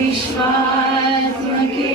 विश्वात्मके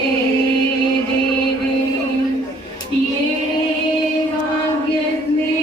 देवी ये वाग्यज्ञे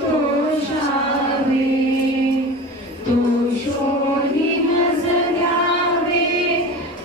तोषावे तोषोनि मज द्यावे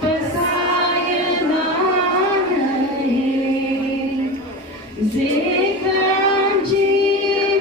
पसायदान हे जे कांची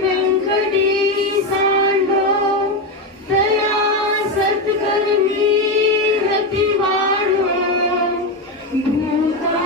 व्यंकटी सांडो तया सत्कर्मी रति वाढो भूता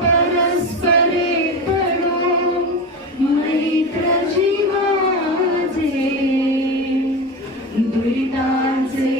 परस्परे पडो मैत्र जीवाचे दुरितांचे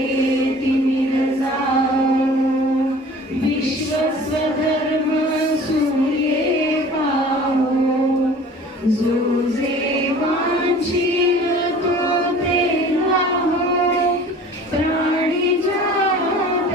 तिमिर जाओ विश्वस्वधर्म सूर्ये पाहो जो जे वांछील तो ते लाहो प्राणी जात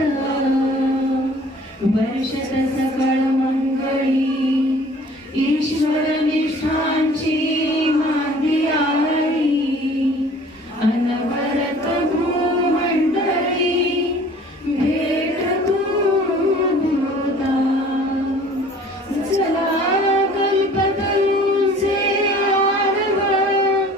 वर्षत